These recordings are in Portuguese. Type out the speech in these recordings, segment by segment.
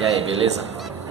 E aí, beleza?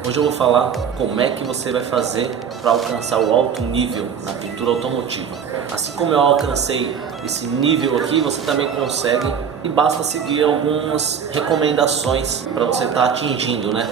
Hoje eu vou falar como é que você vai fazer para alcançar o alto nível na pintura automotiva. Assim como eu alcancei esse nível aqui, você também consegue e basta seguir algumas recomendações para você estar atingindo, né?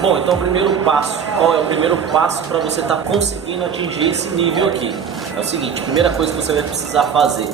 Bom, então o primeiro passo, qual é o primeiro passo para você estar conseguindo atingir esse nível aqui? É o seguinte, a primeira coisa que você vai precisar fazer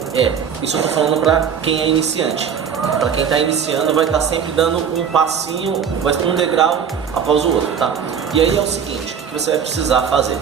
isso eu estou falando para quem é iniciante. Para quem está iniciando vai estar sempre dando um passinho, um degrau após o outro, tá? E aí é o seguinte, o que você vai precisar fazer?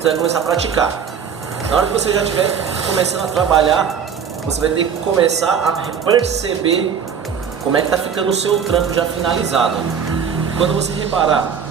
Você vai começar a praticar. Na hora que você já estiver começando a trabalhar, você vai ter que começar a perceber como é que está ficando o seu trampo já finalizado. Quando você reparar,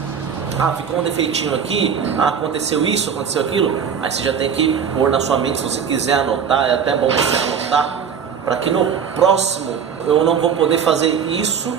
ficou um defeitinho aqui, aconteceu isso, aconteceu aquilo, aí você já tem que pôr na sua mente, se você quiser anotar, é até bom você anotar, para que no próximo eu não vou poder fazer isso,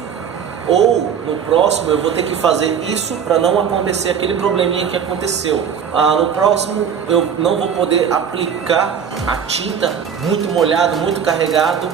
ou no próximo eu vou ter que fazer isso para não acontecer aquele probleminha que aconteceu. No próximo eu não vou poder aplicar a tinta muito molhado, muito carregado,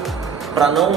para não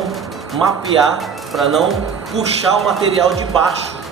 mapear, para não puxar o material de baixo,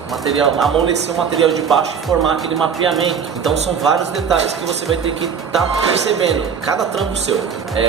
amolecer o material de baixo e formar aquele mapeamento. Então são vários detalhes que você vai ter que estar percebendo, cada trampo seu.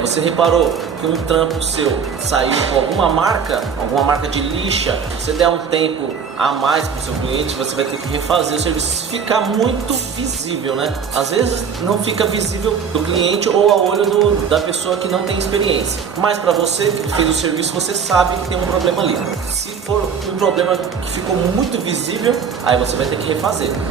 Você reparou que um trampo seu saiu com alguma marca de lixa, você der um tempo a mais para o seu cliente, você vai ter que refazer o serviço. Ficar muito visível, né? Às vezes não fica visível do cliente ou ao olho da pessoa que não tem experiência, mas para você que fez o serviço, você sabe que tem um problema ali. Se for um problema que ficou muito visível, aí você vai ter que refazer,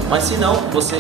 mas se não, você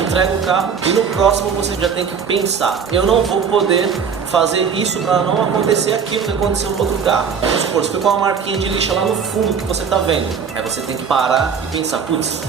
entrega o carro e no próximo você já tem que pensar, eu não vou poder fazer isso para não acontecer aquilo que aconteceu no outro carro. Vamos supor, se ficou uma marquinha de lixa lá no fundo que você está vendo, aí você tem que parar e pensar, putz,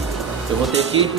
eu vou ter que,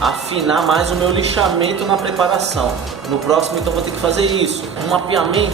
afinar mais o meu lixamento na preparação. No próximo então vou ter que fazer isso, um mapeamento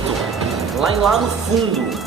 lá no fundo.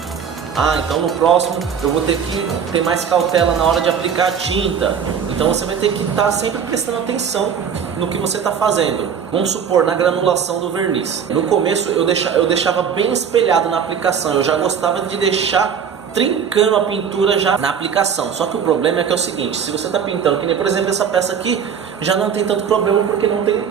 Então no próximo eu vou ter que ter mais cautela na hora de aplicar a tinta. Então você vai ter que estar sempre prestando atenção no que você está fazendo. Vamos supor, na granulação do verniz. No começo eu deixava bem espelhado na aplicação. Eu já gostava de deixar trincando a pintura já na aplicação. Só que o problema é que é o seguinte, se você está pintando, que nem por exemplo essa peça aqui, já não tem tanto problema porque não tem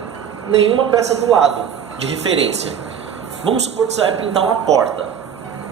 nenhuma peça do lado de referência. Vamos supor que você vai pintar uma porta.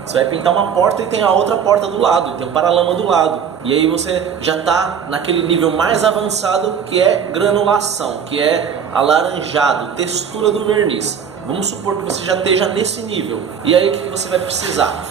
Você vai pintar uma porta e tem a outra porta do lado, tem um paralama do lado. E aí você já está naquele nível mais avançado que é granulação, que é alaranjado, textura do verniz. Vamos supor que você já esteja nesse nível. E aí o que você vai precisar?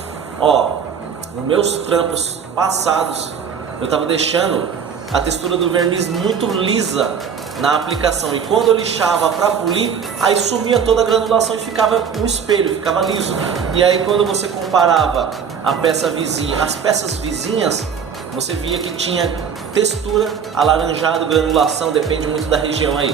Nos meus trampos passados eu estava deixando a textura do verniz muito lisa na aplicação, e quando eu lixava para polir, aí sumia toda a granulação e ficava um espelho, ficava liso. E aí quando você comparava a peça vizinha, as peças vizinhas, você via que tinha textura, alaranjado, granulação, depende muito da região aí.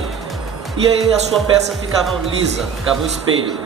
E aí a sua peça ficava lisa, ficava um espelho.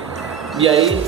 E aí,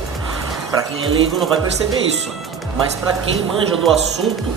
para quem é leigo não vai perceber isso, mas para quem manja do assunto,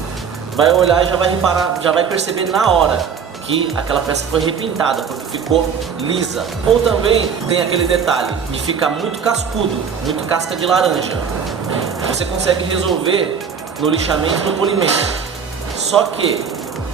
vai olhar e já vai reparar, já vai perceber na hora que aquela peça foi repintada, porque ficou lisa. Ou também tem aquele detalhe de ficar muito cascudo, muito casca de laranja. Você consegue resolver no lixamento e no polimento. Só que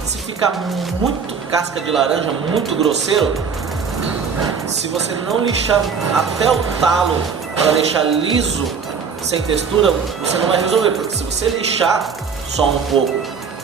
se ficar muito casca de laranja, muito grosseiro, se você não lixar até o talo para deixar liso, sem textura, você não vai resolver, porque se você lixar só um pouco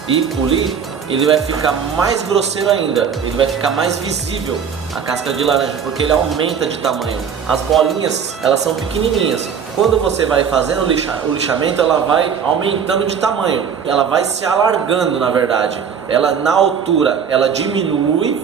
e polir, ele vai ficar mais grosseiro ainda, ele vai ficar mais visível a casca de laranja, porque ele aumenta de tamanho. As bolinhas, elas são pequenininhas. Quando você vai fazendo o lixamento, ela vai aumentando de tamanho, ela vai se alargando, na verdade. Ela na altura, ela diminui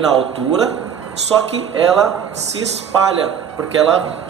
na altura, só que ela se espalha, porque ela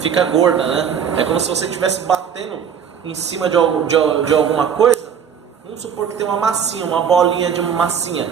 fica gorda, né? É como se você estivesse batendo em cima de alguma coisa. Vamos supor que tem uma massinha, uma bolinha de massinha.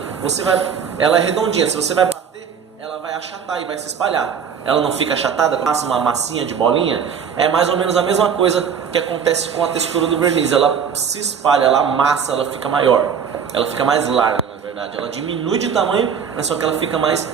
Ela é redondinha, se você vai bater, ela vai achatar e vai se espalhar. Ela não fica achatada, passa uma massinha de bolinha. É mais ou menos a mesma coisa que acontece com a textura do verniz. Ela se espalha, ela amassa, ela fica maior. Ela fica mais larga, na verdade. Ela diminui de tamanho, mas só que ela fica mais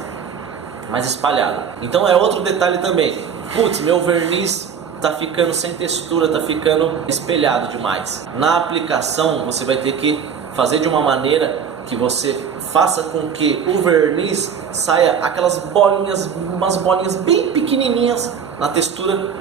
espalhada. Então é outro detalhe também. Putz, meu verniz tá ficando sem textura, tá ficando espelhado demais. Na aplicação você vai ter que fazer de uma maneira que você faça com que o verniz saia aquelas bolinhas, umas bolinhas bem pequenininhas na textura,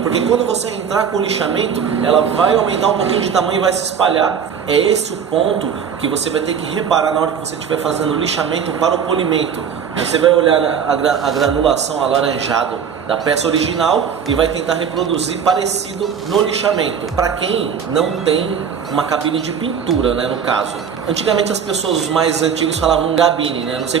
porque quando você entrar com o lixamento, ela vai aumentar um pouquinho de tamanho e vai se espalhar. É esse o ponto que você vai ter que reparar na hora que você estiver fazendo o lixamento para o polimento. Você vai olhar a granulação alaranjado da peça original e vai tentar reproduzir parecido no lixamento. Para quem não tem uma cabine de pintura, né, no caso. Antigamente as pessoas, os mais antigos, falavam gabine, né? Não sei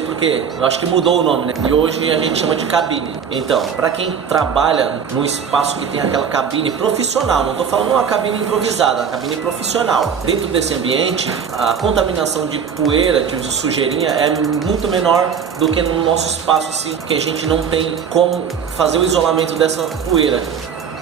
porquê, eu acho que mudou o nome, né? E hoje a gente chama de cabine. Então, para quem trabalha num espaço que tem aquela cabine profissional, não estou falando uma cabine improvisada, uma cabine profissional. Dentro desse ambiente, a contaminação de poeira, de sujeirinha, é muito menor do que no nosso espaço, assim, que a gente não tem como fazer o isolamento dessa poeira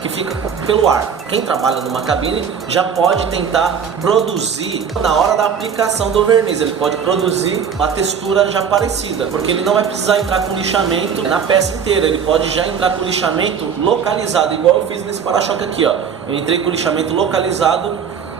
que fica pelo ar. Quem trabalha numa cabine já pode tentar produzir na hora da aplicação do verniz, ele pode produzir uma textura já parecida, porque ele não vai precisar entrar com lixamento na peça inteira, ele pode já entrar com lixamento localizado, igual eu fiz nesse para-choque aqui, ó. Eu entrei com lixamento localizado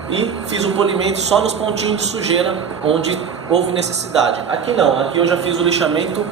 e fiz o polimento só nos pontinhos de sujeira onde houve necessidade. Aqui não, aqui eu já fiz o lixamento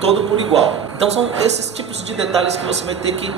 todo por igual. Então são esses tipos de detalhes que você vai ter que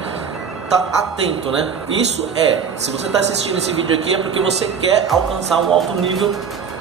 estar atento, né? Isso se você está assistindo esse vídeo aqui é porque você quer alcançar um alto nível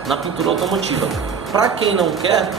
na pintura automotiva. Para quem não quer,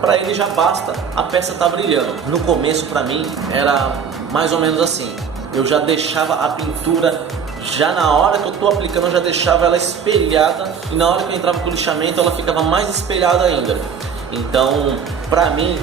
para ele já basta a peça estar brilhando. No começo, para mim, era mais ou menos assim. Eu já deixava a pintura, já na hora que eu estou aplicando, eu já deixava ela espelhada, e na hora que eu entrava com o lixamento, ela ficava mais espelhada ainda. Então, para mim,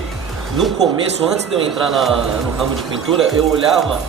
no começo, antes de eu entrar no ramo de pintura, eu olhava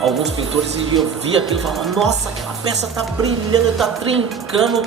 alguns pintores e eu via aquilo e falava, nossa, aquela peça tá brilhando, tá trincando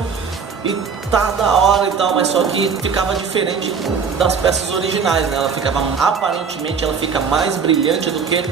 e tá da hora e tal, mas só que ficava diferente das peças originais, né? Ela ficava, aparentemente, ela fica mais brilhante do que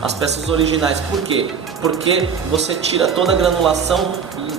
as peças originais. Por quê? Porque você tira toda a granulação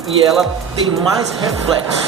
e ela tem mais reflexo.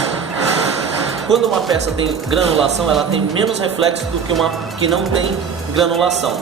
Quando uma peça tem granulação, ela tem menos reflexo do que uma que não tem granulação.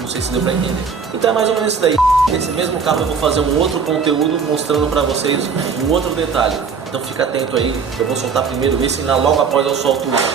Não sei se deu pra entender. Então é mais ou menos isso daí. Nesse mesmo carro eu vou fazer um outro conteúdo mostrando pra vocês um outro detalhe. Então fica atento aí, eu vou soltar primeiro esse e logo após eu solto o outro.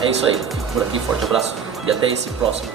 É isso aí, fico por aqui, forte abraço e até esse próximo.